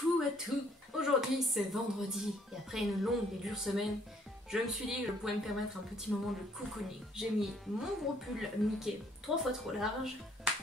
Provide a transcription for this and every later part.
Coucou à tous. Aujourd'hui c'est vendredi et après une longue et dure semaine, je me suis dit que je pouvais me permettre un petit moment de cocooning. J'ai mis mon gros pull Mickey 3 fois trop large,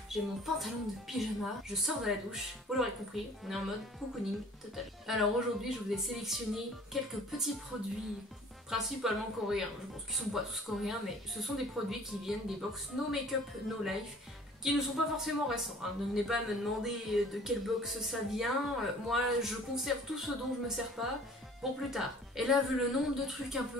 j'ai mon pantalon de pyjama, je sors de la douche, vous l'aurez compris, on est en mode cocooning total. Alors aujourd'hui je vous ai sélectionné quelques petits produits principalement coréens, je pense qu'ils sont pas tous coréens mais ce sont des produits qui viennent des box No Makeup No Life qui ne sont pas forcément récents, hein. Ne venez pas me demander de quelle box ça vient, moi je conserve tout ce dont je me sers pas pour plus tard. Et là vu le nombre de trucs un peu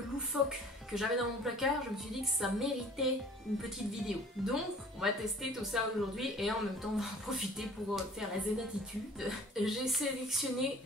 loufoques que j'avais dans mon placard, je me suis dit que ça méritait une petite vidéo. Donc on va tester tout ça aujourd'hui et en même temps on va en profiter pour faire la zen attitude. J'ai sélectionné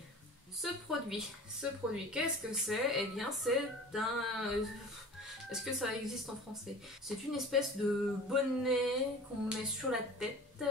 ce produit. Ce produit, qu'est-ce que c'est? Eh bien c'est un... Est-ce que ça existe en français? C'est une espèce de bonnet qu'on met sur la tête,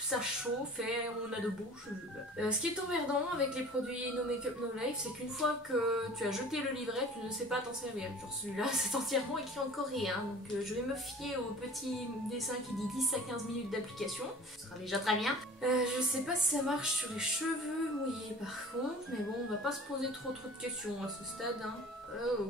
ça chauffe et on a de beaux cheveux. Ce qui est emmerdant avec les produits No Makeup No Life, c'est qu'une fois que tu as jeté le livret, tu ne sais pas t'en servir. Genre celui-là, c'est entièrement écrit en coréen, donc je vais me fier au petit dessin qui dit 10 à 15 minutes d'application. Ce sera déjà très bien. Je sais pas si ça marche sur les cheveux mouillés par contre, mais bon, on va pas se poser trop de questions à ce stade, hein.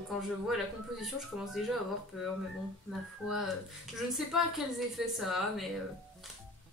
Quand je vois la composition, je commence déjà à avoir peur, mais bon, ma foi, je ne sais pas quels effets ça a, mais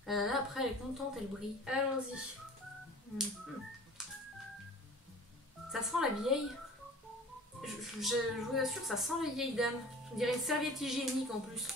là après elle est contente, elle brille. Allons-y. Ça sent la vieille. Je vous assure, ça sent la vieille dame. Je dirais une serviette hygiénique en plus.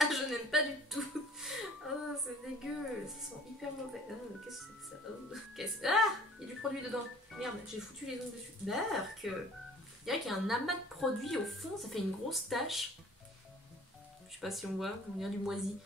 Ah, je n'aime pas du tout. Oh, c'est dégueu. Ça sent hyper mauvais. Oh, qu'est-ce que c'est que ça? Ah, il y a du produit dedans. Merde, j'ai foutu les ongles dessus. Dark. Je dirais qu'il y a un amas de produits au fond. Ça fait une grosse tache. Je sais pas si on voit. On dirait du moisi.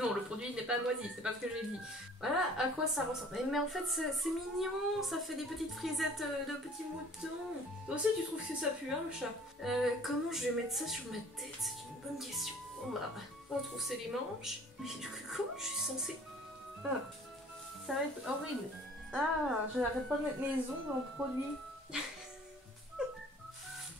Non, le produit n'est pas moisi. C'est pas ce que j'ai dit. Voilà à quoi ça ressemble. Mais en fait, c'est mignon. Ça fait des petites frisettes de petits moutons. Toi aussi, tu trouves que ça pue, hein, le chat? Comment je vais mettre ça sur ma tête? C'est une bonne question. On va retrousser les manches. Mais comment je suis censée... Ah, ça va être horrible. Ah, je n'arrête pas de mettre mes ongles en produit.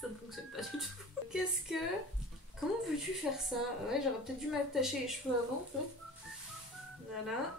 Ça ne fonctionne pas du tout. Qu'est-ce que... Comment veux-tu faire ça? Ouais, j'aurais peut-être dû m'attacher les cheveux avant. Voilà.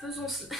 Faisons cela.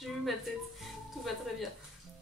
J'ai eu ma tête. Tout va très bien.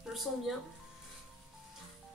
Je le sens bien.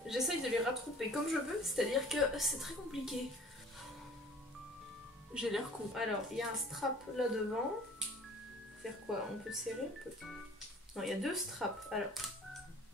J'essaye de les rattraper comme je peux, c'est-à-dire que c'est très compliqué. J'ai l'air con. Alors, il y a un strap là devant. Faut faire quoi? On peut serrer? On peut... Non, il y a deux straps. Alors,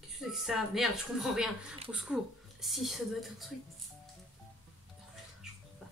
qu'est-ce que c'est que ça? Merde, je comprends rien. Au secours. Si, ça doit être un truc. Oh putain, je comprends pas.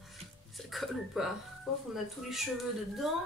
Ça colle ou pas? Je crois qu'on a tous les cheveux dedans.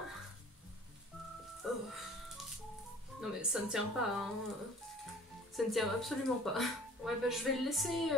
Oh. Non mais ça ne tient pas, hein. Ça ne tient absolument pas. Ouais, bah je vais le laisser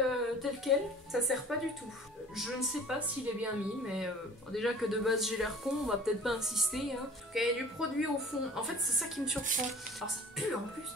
tel quel, ça sert pas du tout. Je ne sais pas s'il est bien mis, mais déjà que de base j'ai l'air con, on va peut-être pas insister, hein. En tout cas, il y a du produit au fond. En fait, c'est ça qui me surprend. Alors ça pue en plus.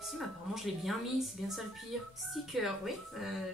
Si, mais apparemment je l'ai bien mis, c'est bien ça le pire. Sticker, oui,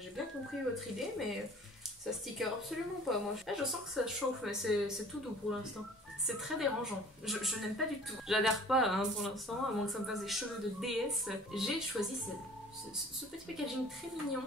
j'ai bien compris votre idée, mais ça sticker absolument pas, moi. Là, je sens que ça chauffe, mais c'est tout doux pour l'instant. C'est très dérangeant. Je n'aime pas du tout. J'adhère pas, hein, pour l'instant, à moins que ça me fasse des cheveux de déesse. J'ai choisi ce petit packaging très mignon.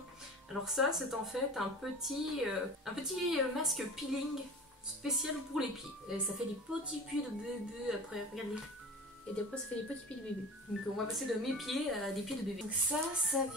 Alors ça, c'est en fait un petit masque peeling spécial pour les pieds. Et ça fait des petits pieds de bébé après, regardez. Et après ça fait des petits pieds de bébé. Donc on va passer de mes pieds à des pieds de bébé. Donc ça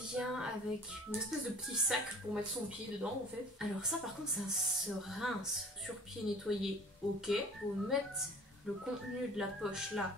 vient avec une espèce de petit sac pour mettre son pied dedans en fait. Alors ça par contre ça se rince sur pied nettoyé, ok. Vous mettez le contenu de la poche là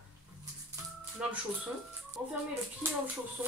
dans le chausson. Enfermez le pied dans le chausson.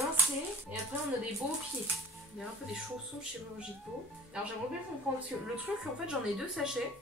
Rincer et après on a des beaux pieds. Il y a un peu des chaussons chirurgicaux. Alors j'aimerais bien comprendre parce que le truc en fait j'en ai 2 sachets.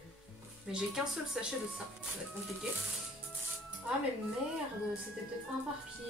Mais j'ai qu'un seul sachet de ça. Ça va être compliqué. Ah mais merde, c'était peut-être un par pied.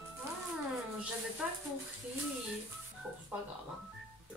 Ah, j'avais pas compris. Bon, c'est pas grave, hein.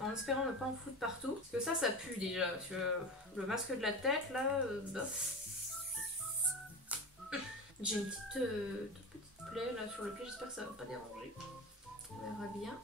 En espérant ne pas en foutre partout. Parce que ça pue déjà. Sur le masque de la tête, là, j'ai une toute petite plaie là sur le pied. J'espère que ça va pas déranger. On verra bien.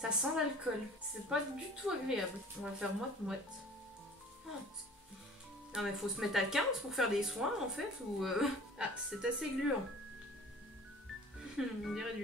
Ça sent l'alcool. C'est pas du tout agréable. On va faire moite-moite. Ah, non mais faut se mettre à 15 pour faire des soins en fait ou Ah c'est assez gluant. On dirait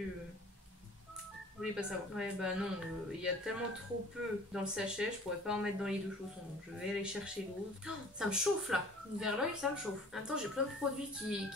Vous voulez pas savoir. Ouais, bah non, il y a tellement trop peu dans le sachet, je pourrais pas en mettre dans les deux chaussons. Donc je vais aller chercher l'autre. Oh, ça me chauffe là. Vers l'œil, ça me chauffe. En même temps, j'ai plein de produits qui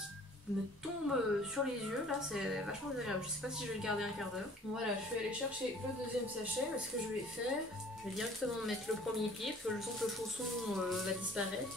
me tombent sur les yeux. Là, c'est vachement désagréable. Je sais pas si je vais le garder un quart d'heure. Voilà, je vais aller chercher le deuxième sachet. Mais ce que je vais faire, je vais directement mettre le premier pied parce que je sens que le chausson va disparaître.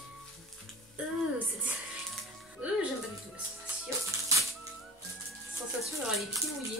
J'aime pas du tout la sensation. Sensation d'avoir les pieds mouillés.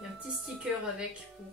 Il y a un petit sticker avec pour,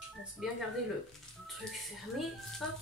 je pense, bien garder le truc fermé. Hop,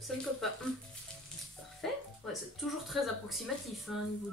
ça ne colle pas. Parfait. Ouais, c'est toujours très approximatif hein, au niveau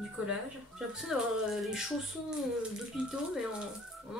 du collage. J'ai l'impression d'avoir les chaussons d'hôpitaux, mais en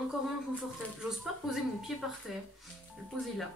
encore moins confortable. J'ose pas poser mon pied par terre. Je vais le poser là.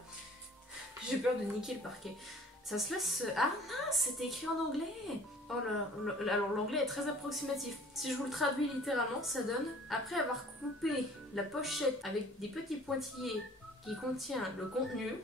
J'ai peur de niquer le parquet. Ça se laisse... Ah mince, c'était écrit en anglais. Oh là, alors l'anglais est très approximatif. Si je vous le traduis littéralement, ça donne: après avoir coupé la pochette avec des petits pointillés qui contient le contenu,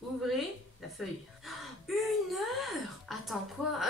ouvrez la feuille. 1 heure! Attends, quoi?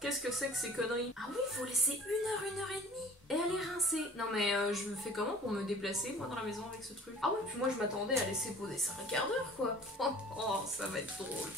Qu'est-ce que c'est que ces conneries? Ah oui, il faut laisser 1 heure, 1 heure et demie et aller rincer. Non mais je fais comment pour me déplacer moi dans la maison avec ce truc? Ah ouais, puis moi je m'attendais à laisser poser ça un quart d'heure quoi. Oh, ça va être drôle.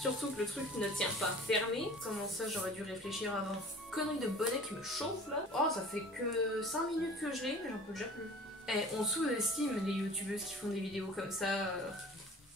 Surtout que le truc ne tient pas fermé. Comment ça, j'aurais dû réfléchir avant? Connerie de bonnet qui me chauffe là. Oh, ça fait que 5 minutes que je l'ai, mais j'en peux déjà plus. Eh, on sous-estime les youtubeuses qui font des vidéos comme ça,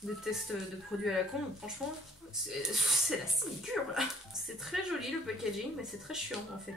de tests de produits à la con. Franchement, c'est la sinicure là. C'est très joli le packaging, mais c'est très chiant en fait.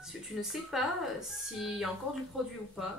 Parce que tu ne sais pas s'il y a encore du produit ou pas.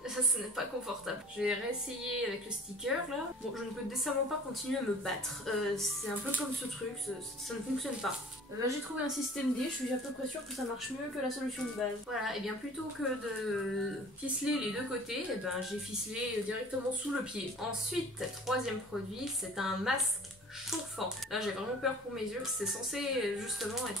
Ça, ce n'est pas confortable. Je vais réessayer avec le sticker là. Bon, je ne peux décemment pas continuer à me battre. C'est un peu comme ce truc, ça ne fonctionne pas. Là, j'ai trouvé un système D, je suis à peu près sûre que ça marche mieux que la solution de base. Voilà, et bien plutôt que de ficeler les deux côtés, eh ben, j'ai ficelé directement sous le pied. Ensuite, troisième produit, c'est un masque chauffant. Là j'ai vraiment peur pour mes yeux. C'est censé justement être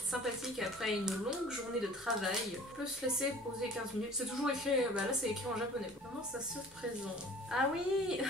sympathique après une longue journée de travail. On peut se laisser poser 15 minutes. C'est toujours écrit, bah là c'est écrit en japonais. Comment ça se présente? Ah oui.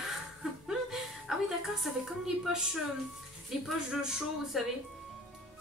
Ah oui d'accord, ça fait comme les poches de chaud, vous savez,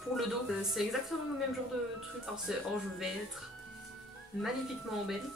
pour le dos. C'est exactement le même genre de truc. Alors je vais être magnifiquement belle.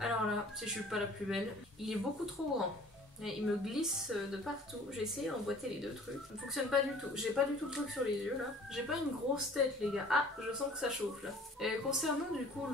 Alors là, si je suis pas la plus belle, il est beaucoup trop grand. Il me glisse de partout. J'ai essayé d'emboîter les deux trucs. Ça ne fonctionne pas du tout. J'ai pas du tout le truc sur les yeux là. J'ai pas une grosse tête les gars. Ah, je sens que ça chauffe là. Et concernant du coup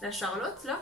la Charlotte là,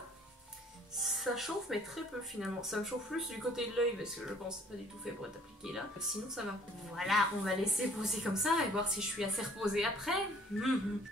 ça chauffe mais très peu finalement. Ça me chauffe plus du côté de l'œil parce que je pense pas du tout fait pour être appliqué là. Sinon ça va. Voilà, on va laisser poser comme ça et voir si je suis assez reposée après.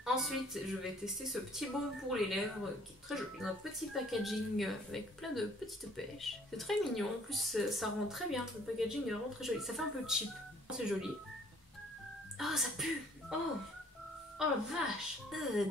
Ensuite, je vais tester ce petit baume pour les lèvres qui est très joli. Un petit packaging avec plein de petites pêches. C'est très mignon. En plus, ça rend très bien. Le packaging est vraiment très joli. Ça fait un peu cheap. C'est joli. Oh, ça pue. Oh la vache.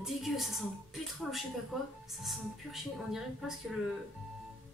Dégueu, ça sent pétrole ou je sais pas quoi. Ça sent pur chimie. On dirait presque que le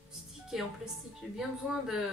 stick est en plastique. J'ai bien besoin de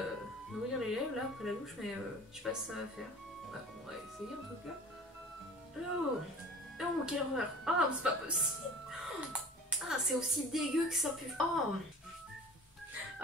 nourrir les lèvres là après la douche, mais je sais pas si ça va faire. Ouais, on va essayer en tout cas. Oh, quelle horreur. Ah, c'est pas possible. Ah, c'est aussi dégueu que ça pue. Oh.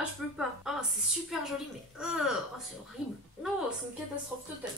Ah, je peux pas. Ah, c'est super joli, mais oh, c'est horrible. Non, c'est une catastrophe totale.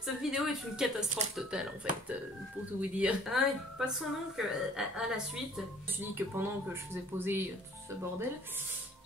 Cette vidéo est une catastrophe totale, en fait, pour tout vous dire. Ah, passons donc à la suite. Je me suis dit que pendant que je faisais poser tout ce bordel,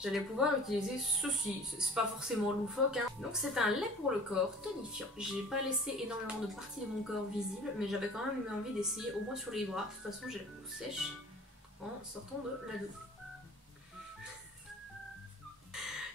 j'allais pouvoir utiliser ceci. C'est pas forcément loufoque, hein. Donc c'est un lait pour le corps tonifiant. J'ai pas laissé énormément de parties de mon corps visibles, mais j'avais quand même eu envie d'essayer, au moins sur les bras. De toute façon, j'ai la peau sèche en sortant de la douche.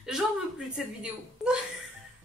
J'en veux plus de cette vidéo.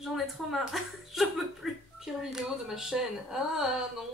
J'en ai trop marre. J'en veux plus. Pire vidéo de ma chaîne. Ah non,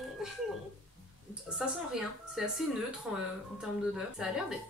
non. Ça sent rien. C'est assez neutre en termes d'odeur. Ça a l'air d'être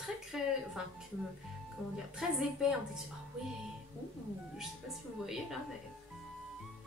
comment dire, très épais en texture. Ah ouais. Ouh, je sais pas si vous voyez là, mais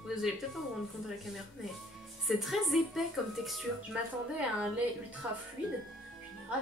vous allez peut-être pas vous rendre compte à la caméra, mais c'est très épais comme texture. Je m'attendais à un lait ultra fluide.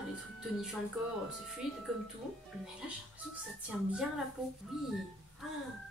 Les trucs tonifiants le corps, c'est fluide comme tout. Mais là, j'ai l'impression que ça tient bien la peau. Oui.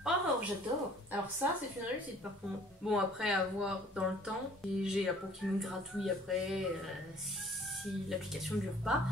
Oh, j'adore. Alors ça, c'est une réussite par contre. Bon, après, à voir dans le temps. Et j'ai la peau qui me gratouille après, si l'application ne dure pas.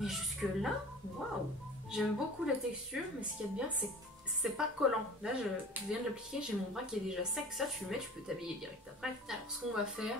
Mais jusque là, waouh. J'aime beaucoup la texture, mais ce qu'il y a de bien, c'est pas collant. Là, je viens de l'appliquer, j'ai mon bras qui est déjà sec. Ça, tu le mets, tu peux t'habiller direct après. Alors, ce qu'on va faire...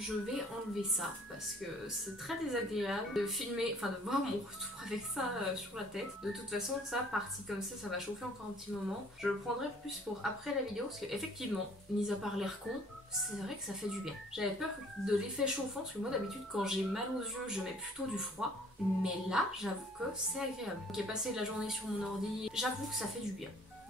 je vais enlever ça parce que c'est très désagréable de filmer, enfin de voir mon retour avec ça sur la tête. De toute façon, ça, parti comme ça va chauffer encore un petit moment. Je le prendrai plus pour après la vidéo parce que effectivement, mis à part l'air con, c'est vrai que ça fait du bien. J'avais peur de l'effet chauffant parce que moi d'habitude quand j'ai mal aux yeux, je mets plutôt du froid. Mais là, j'avoue que c'est agréable. J'ai passé la journée sur mon ordi, j'avoue que ça fait du bien.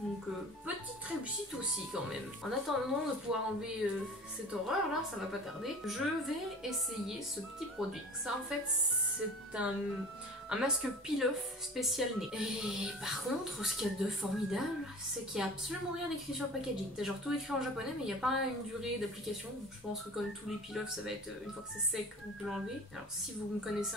Donc petite réussite aussi quand même. En attendant de pouvoir enlever cette horreur là, ça va pas tarder, je vais essayer ce petit produit. Ça en fait c'est un masque peel-off spécial nez. Et par contre, ce qu'il y a de formidable, c'est qu'il n'y a absolument rien d'écrit sur le packaging. C'est genre tout écrit en japonais, mais il n'y a pas une durée d'application. Je pense que comme tous les peel-off, ça va être une fois que c'est sec, on peut l'enlever. Alors si vous me connaissez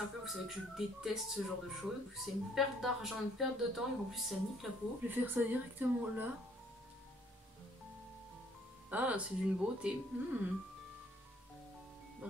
un peu, vous savez que je déteste ce genre de choses. C'est une perte d'argent, une perte de temps, et en plus ça nique la peau. Je vais faire ça directement là. Ah, c'est d'une beauté.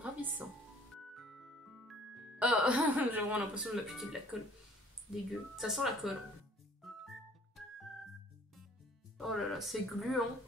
Ravissant. Oh, j'ai vraiment l'impression de m'appliquer de la colle. Dégueu. Ça sent la colle. Oh là là, c'est gluant.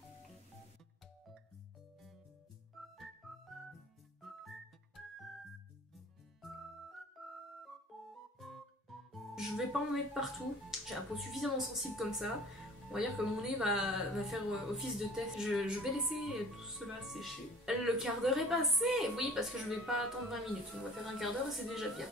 Je vais pas en mettre partout. J'ai un peau suffisamment sensible comme ça. On va dire que mon nez va faire office de test. Je vais laisser tout cela sécher. Le quart d'heure est passé. Oui, parce que je vais pas attendre 20 minutes. On va faire un quart d'heure et c'est déjà bien.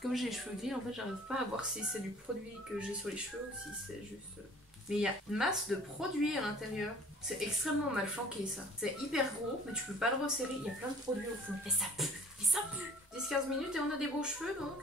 Comme j'ai les cheveux gris, en fait, j'arrive pas à voir si c'est du produit que j'ai sur les cheveux ou si c'est juste... Mais il y a masse de produits à l'intérieur. C'est extrêmement mal flanqué, ça. C'est hyper gros, mais tu peux pas le resserrer. Il y a plein de produits au fond. Mais ça pue. Mais ça pue. 10-15 minutes et on a des beaux cheveux, donc.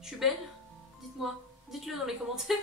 Je suis belle? Dites-moi. Dites-le dans les commentaires.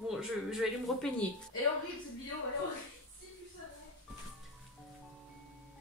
Bon, je vais aller me repeigner. Elle est horrible, cette vidéo. Elle est horrible. Si tu savais.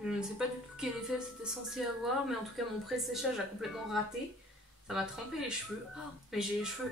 Je ne sais pas du tout quel effet c'était censé avoir, mais en tout cas, mon pré-séchage a complètement raté. Ça m'a trempé les cheveux. Oh, mais j'ai les cheveux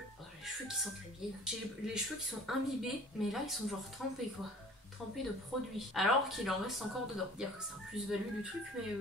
qui sentent la bile. J'ai les cheveux qui sont imbibés, mais là ils sont genre trempés quoi. Trempés de produits. Alors qu'il en reste encore dedans. Dire que c'est un plus-value du truc, mais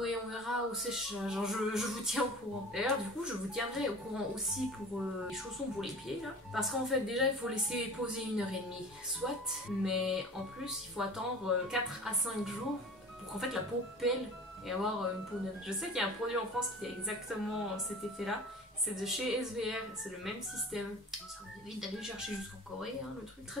oui, on verra au séchage. Genre, je vous tiens au courant. D'ailleurs, du coup, je vous tiendrai au courant aussi pour les chaussons pour les pieds là. Parce qu'en fait, déjà, il faut laisser poser 1h30. Soit, mais en plus, il faut attendre 4 à 5 jours pour qu'en fait la peau pèle et avoir une peau neuve. Je sais qu'il y a un produit en France qui a exactement cet effet là, c'est de chez SVR, c'est le même système. Ça vous évite d'aller chercher jusqu'en Corée, hein, le truc. Très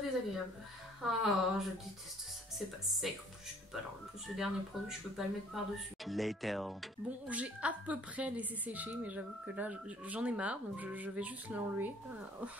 désagréable. Oh, je déteste ça. C'est pas sec, en plus je peux pas l'enlever. Ce dernier produit, je peux pas le mettre par dessus. Later. Bon, j'ai à peu près laissé sécher, mais j'avoue que là j'en ai marre, donc je vais juste l'enlever.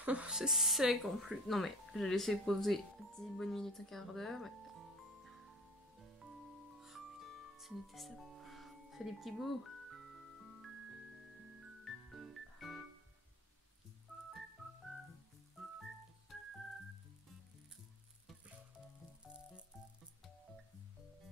Ah, c'est sec en plus. Non mais, j'ai laissé poser 10 bonnes minutes, un quart d'heure, mais... C'est détestable. Ça fait des petits bouts.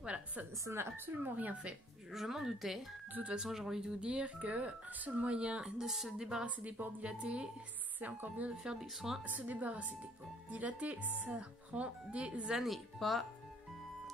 Voilà, ça n'a absolument rien fait. Je m'en doutais. De toute façon, j'ai envie de vous dire que le seul moyen de se débarrasser des pores dilatés, c'est encore bien de faire des soins. Se débarrasser des pores dilatés, ça prend des années, pas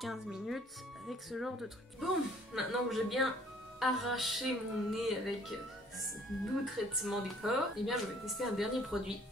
15 minutes avec ce genre de truc. Bon, maintenant que j'ai bien arraché mon nez avec ce doux traitement des pores, eh bien je vais tester un dernier produit.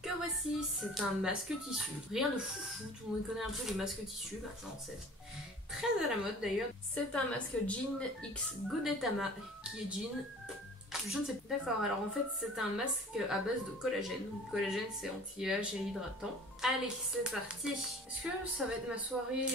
Que voici, c'est un masque tissu. Rien de foufou, tout le monde connaît un peu les masques tissus maintenant, c'est très à la mode d'ailleurs. C'est un masque Jean X Gudetama, qui est jean. Je ne sais pas. D'accord, alors en fait c'est un masque à base de collagène. Le collagène c'est anti-âge et hydratant. Allez, c'est parti. Est-ce que ça va être ma soirée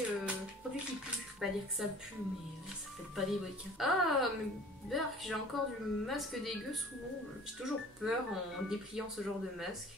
produit qui pue? Je peux pas dire que ça pue, mais ça fait pas des briques. Ah, mais berk, j'ai encore du masque dégueu sous l'ongle. J'ai toujours peur en dépliant ce genre de masque.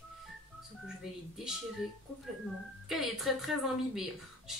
Que je vais les déchirer complètement. En tout cas, il est très très imbibé.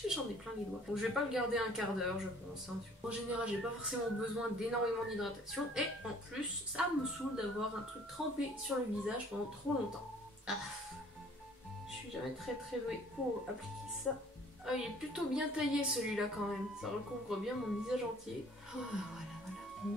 J'en ai plein les doigts. Donc je vais pas le garder un quart d'heure, je pense. Hein. En général, j'ai pas forcément besoin d'énormément d'hydratation. Et en plus, ça me saoule d'avoir un truc trempé sur le visage pendant trop longtemps. Ah. Je suis jamais très douée pour appliquer ça. Ah, il est plutôt bien taillé celui-là quand même. Ça recouvre bien mon visage entier. Oh, voilà.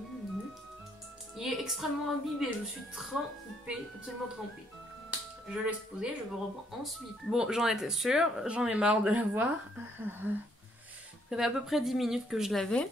Il est extrêmement imbibé. Je suis trempée, absolument trempée. Je laisse poser, je vous reprends ensuite. Bon, j'en étais sûre, j'en ai marre de la voir. Ça fait à peu près 10 minutes que je l'avais.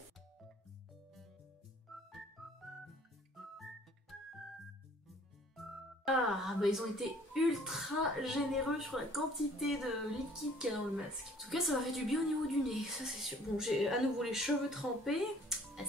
Ah, bah ils ont été ultra généreux sur la quantité de liquide qu'il y a dans le masque. En tout cas, ça m'a fait du bien au niveau du nez, ça c'est sûr. Bon, j'ai à nouveau les cheveux trempés.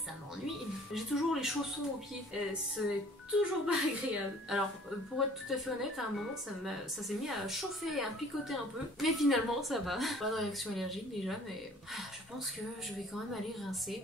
Ça m'ennuie. J'ai toujours les chaussons aux pieds. Ce n'est toujours pas agréable. Alors, pour être tout à fait honnête, à un moment, ça s'est mis à chauffer et à picoter un peu. Mais finalement, ça va. Pas de réaction allergique déjà, mais je pense que je vais quand même aller rincer.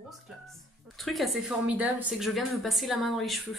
Grosse classe. Le truc assez formidable, c'est que je viens de me passer la main dans les cheveux.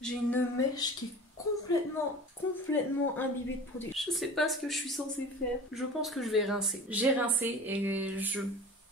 J'ai une mèche qui est complètement imbibée de produit. Je sais pas ce que je suis censée faire. Je pense que je vais rincer. J'ai rincé et je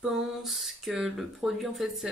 pense que le produit en fait...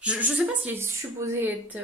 je sais pas s'il est supposé être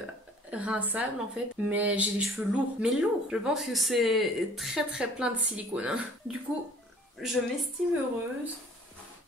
rinçable en fait, mais j'ai les cheveux lourds. Mais lourds. Je pense que c'est très plein de silicone. Hein. Du coup, je m'estime heureuse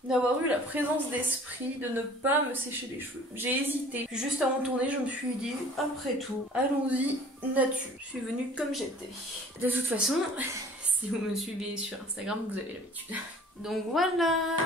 d'avoir eu la présence d'esprit de ne pas me sécher les cheveux. J'ai hésité. Puis juste avant de tourner, je me suis dit, après tout, allons-y, nature. Je suis venue comme j'étais. De toute façon, si vous me suivez sur Instagram, vous avez l'habitude. Donc voilà,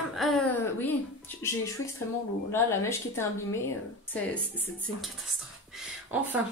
oui, j'ai les cheveux extrêmement lourds. Là, la mèche qui était imbimée, c'est une catastrophe. Enfin,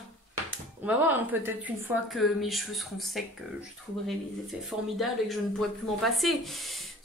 on va voir, hein, peut-être une fois que mes cheveux seront secs, je trouverai les effets formidables et que je ne pourrai plus m'en passer.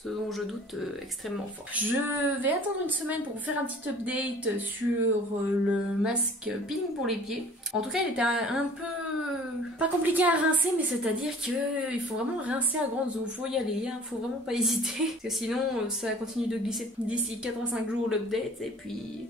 Ce dont je doute extrêmement fort. Je vais attendre une semaine pour vous faire un petit update sur le masque peeling pour les pieds. En tout cas, il était un peu... pas compliqué à rincer, mais c'est-à-dire qu'il faut vraiment rincer à grande eau. Faut y aller, hein, faut vraiment pas hésiter. Parce que sinon, ça continue de glisser d'ici 4 à 5 jours l'update. Et puis,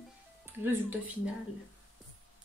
résultat final.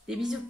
Des bisous.